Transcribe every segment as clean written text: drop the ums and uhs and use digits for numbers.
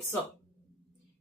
Okay, so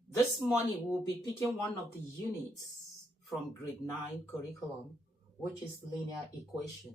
this morning we'll be picking one of the units from grade 9 curriculum, which is linear equation.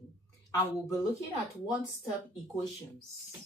And we'll be looking at one-step equations.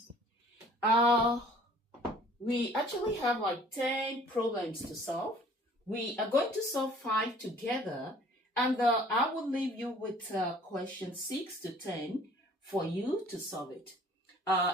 We actually have like 10 problems to solve. We are going to solve 5 together, and I will leave you with question 6 to 10 for you to solve it.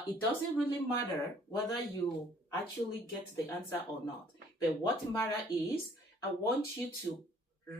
It doesn't really matter whether you actually get the answer or not, but what matters is I want you to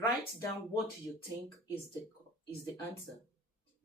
write down what you think is the answer.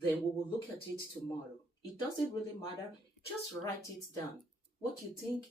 Then we will look at it tomorrow. It doesn't really matter. Just write it down. What you think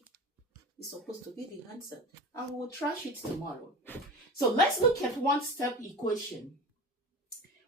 is supposed to be the answer. And we will trash it tomorrow. So let's look at one-step equation.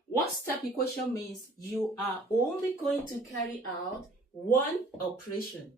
One-step equation means you are only going to carry out one operation.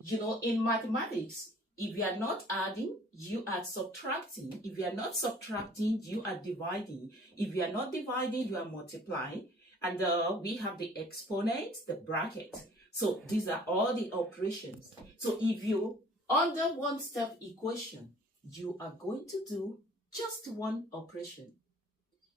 You know, in mathematics, if you are not adding, you are subtracting. If you are not subtracting, you are dividing. If you are not dividing, you are multiplying. And we have the exponent, the bracket. So these are all the operations. So if you, under one-step equation, you are going to do just one operation.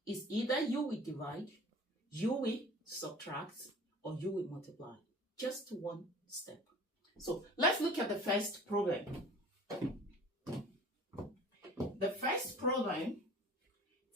It's either you will divide, you will subtract, or you will multiply. Just one step. So let's look at the first problem. The first problem,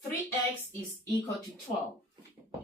3x is equal to 12.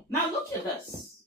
Now look at this.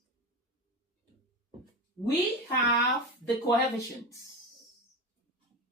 We have the coefficients.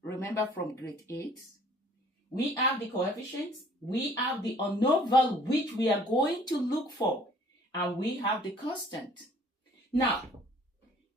Remember from grade 8? We have the coefficients. We have the unknown value which we are going to look for. And we have the constant. Now,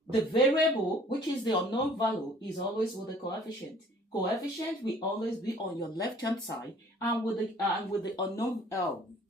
the variable, which is the unknown value, is always with the coefficient. Coefficient will always be on your left-hand side, and with the unknown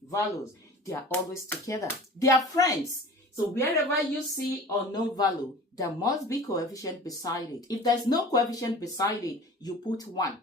values, they are always together. They are friends. So wherever you see unknown value, there must be coefficient beside it. If there's no coefficient beside it, you put 1.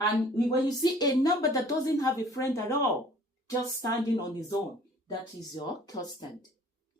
And when you see a number that doesn't have a friend at all, just standing on its own, that is your constant.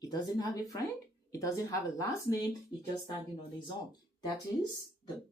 It doesn't have a friend. It doesn't have a last name. It's just standing on its own. That is the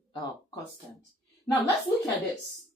constant. Now let's look at this.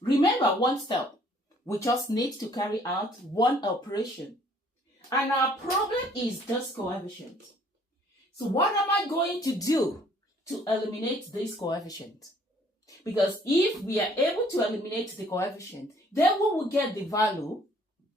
Remember one step. We just need to carry out one operation. And our problem is this coefficient. So what am I going to do to eliminate this coefficient? Because if we are able to eliminate the coefficient, then we will get the value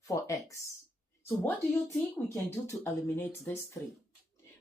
for x. So what do you think we can do to eliminate this 3?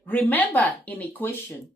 Remember, in equation,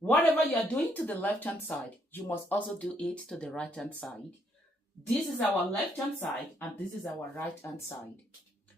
whatever you are doing to the left-hand side, you must also do it to the right-hand side. This is our left-hand side, and this is our right-hand side.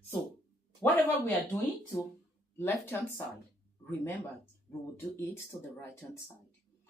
So whatever we are doing to left-hand side, remember, we will do it to the right-hand side.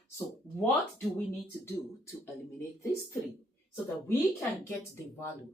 So what do we need to do to eliminate these 3 so that we can get the value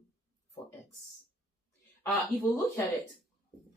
for x? If we look at it,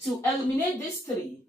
to eliminate these 3,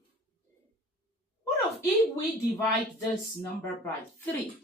what if we divide this number by 3?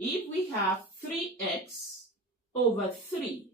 If we have 3x over 3,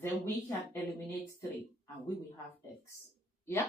then we can eliminate 3 and we will have x. Yeah?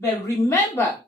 But remember,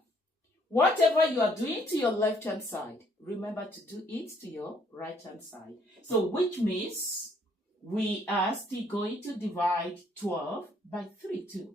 whatever you are doing to your left-hand side, remember to do it to your right-hand side. So which means we are still going to divide 12 by 3 too.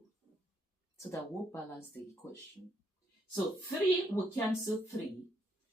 So that we'll balance the equation. So 3 will cancel 3.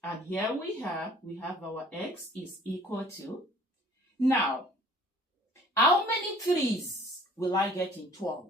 And here we have our x is equal to. Now, how many 3's will I get in 12?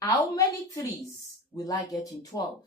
How many 3's will I get in 12?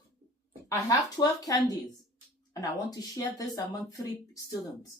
I have 12 candies, and I want to share this among 3 students.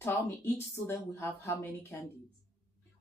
Tell me each student will have how many candies?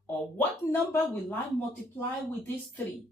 Or what number will I multiply with these 3?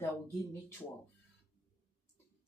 That will give me 12.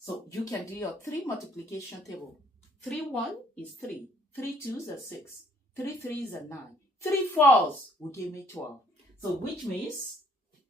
So you can do your 3 multiplication table. 3 1 is 3. 3 2s are 6. 3 3s are 9. 3 4s will give me 12. So which means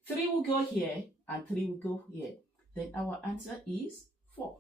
3 will go here and 3 will go here. Then our answer is 4.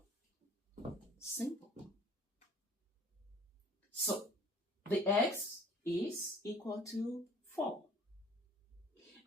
Simple. So the x is equal to 4.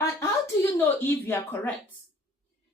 And how do you know if you are correct?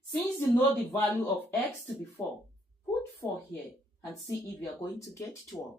Since you know the value of x to be 4, put 4 here and see if you are going to get 12.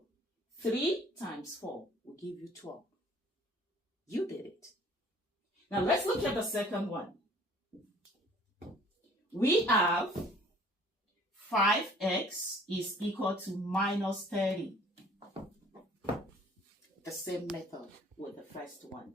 3 times 4 will give you 12. You did it. Now let's look at the second one. We have 5x is equal to minus 30. The same method with the first one.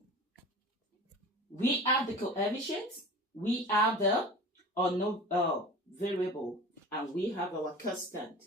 We have the coefficients, we have the unknown variable, and we have our constant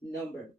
number.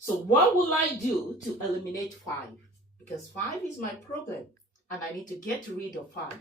So what will I do to eliminate 5? Because 5 is my problem, and I need to get rid of 5.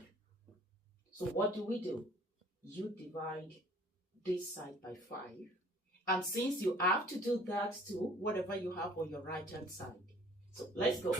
So what do? You divide this side by 5. And since you have to do that to whatever you have on your right-hand side. So let's go.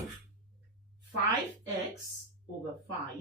5x over 5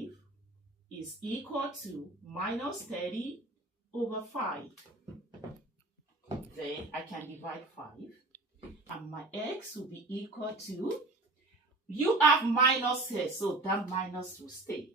is equal to minus 30 over 5. Then I can divide 5. And my x will be equal to, you have minus here, so that minus will stay.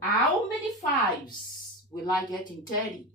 How many 5s will I get in 30?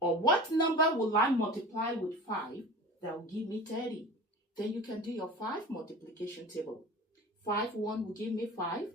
Or what number will I multiply with 5 that will give me 30? Then you can do your 5 multiplication table. 5 1 will give me 5.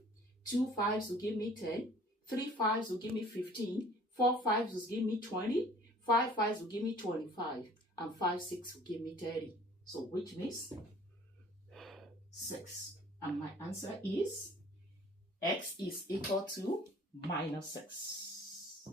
2 5s will give me 10. 3 5s will give me 15. 4 5s will give me 20. 5 5s will give me 25. And 5 6 will give me 30. So which means 6. And my answer is x is equal to minus 6.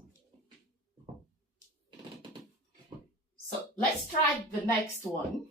So let's try the next one.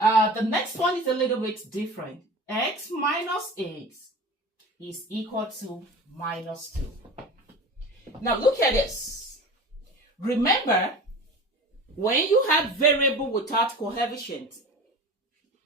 The next one is a little bit different. X minus 8 is equal to minus 2. Now look at this. Remember, when you have variable without coefficient,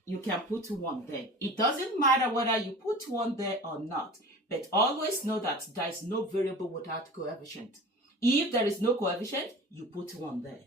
you can put 1 there. It doesn't matter whether you put 1 there or not, but always know that there is no variable without coefficient. If there is no coefficient, you put 1 there.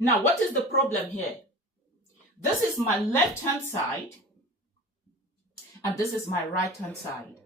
Now, what is the problem here? This is my left-hand side, and this is my right-hand side.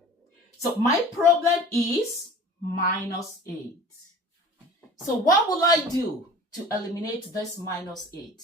So my problem is minus 8. So what will I do to eliminate this minus 8?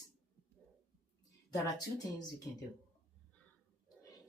There are 2 things you can do.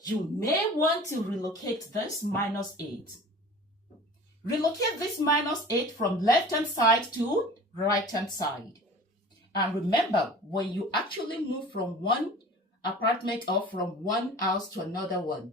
You may want to relocate this minus 8. Relocate this minus 8 from left-hand side to right-hand side. And remember, when you actually move from one apartment or from one house to another one,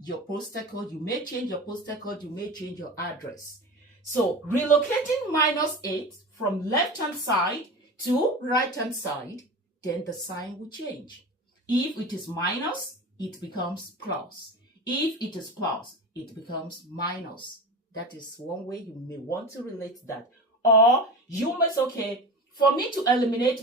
your postal code, you may change your postal code, you may change your address. So relocating minus 8 from left-hand side to right-hand side, then the sign will change. If it is minus, it becomes plus. If it is plus, it becomes minus. That is one way you may want to relate that. Or you may say, okay, for me to eliminate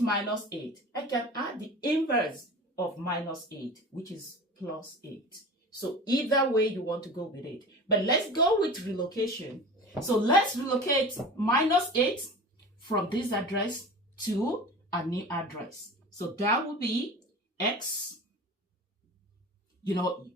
minus 8, I can add the inverse of minus 8, which is plus 8. So either way you want to go with it. But let's go with relocation. So let's relocate minus 8 from this address to a new address. So that will be x,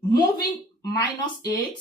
moving minus 8,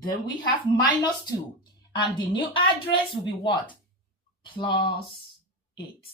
then we have minus 2. And the new address will be what? Plus 8.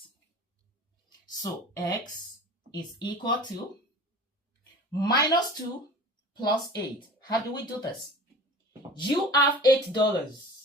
So x is equal to minus 2 plus 8. How do we do this? You have $8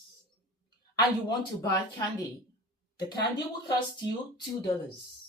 and you want to buy candy. The candy will cost you $2.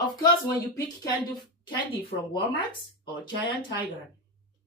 Of course, when you pick candy from Walmart or Giant Tiger,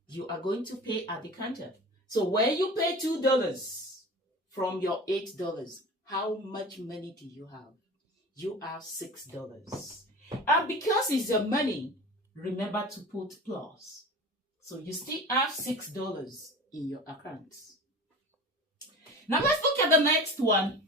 you are going to pay at the counter. So when you pay $2 from your $8, how much money do you have? You have $6. And because it's your money, remember to put plus. So you still have $6 in your account. Now let's look at the next one.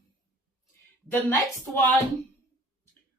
The next one,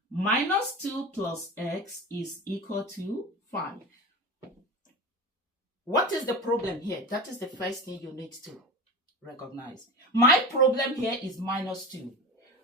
minus 2 plus x is equal to 5. What is the problem here? That is the first thing you need to recognize. My problem here is minus 2.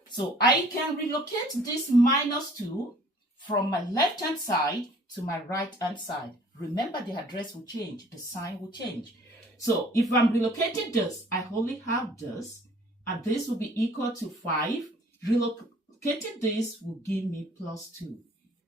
So I can relocate this minus 2 from my left-hand side to my right-hand side. Remember, the address will change. The sign will change. So if I'm relocating this, I only have this, and this will be equal to 5. Relocating this will give me plus 2.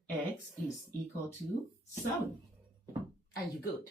x is equal to 7. And you're good.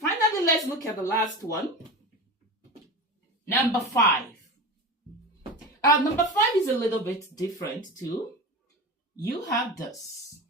Finally, let's look at the last one. Number 5. Number 5 is a little bit different too. You have this.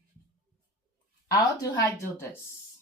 How do I do this?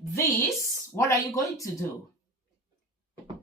This, what are you going to do?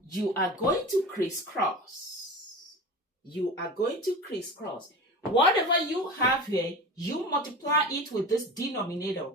You are going to crisscross. You are going to crisscross. Whatever you have here, you multiply it with this denominator.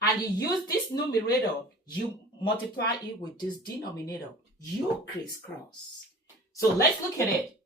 And you use this numerator, you multiply it with this denominator. You crisscross. So let's look at it.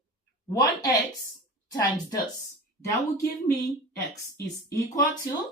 1x times this. That will give me x is equal to,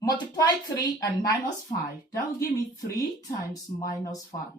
multiply 3 and minus 5. That will give me 3 times minus 5.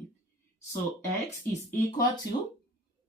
So x is equal to,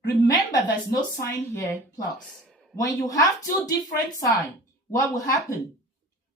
remember there's no sign here, plus. When you have two different signs, what will happen?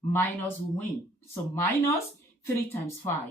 Minus will win. So minus 3 times 5,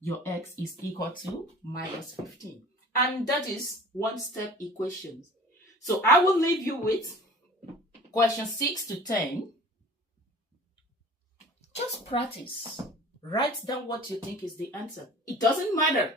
your x is equal to minus 15. And that is one-step equations. So I will leave you with question 6 to 10. Just practice. Write down what you think is the answer. It doesn't matter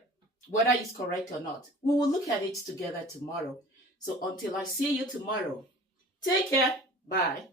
whether it's correct or not. We will look at it together tomorrow. So until I see you tomorrow, take care. Bye.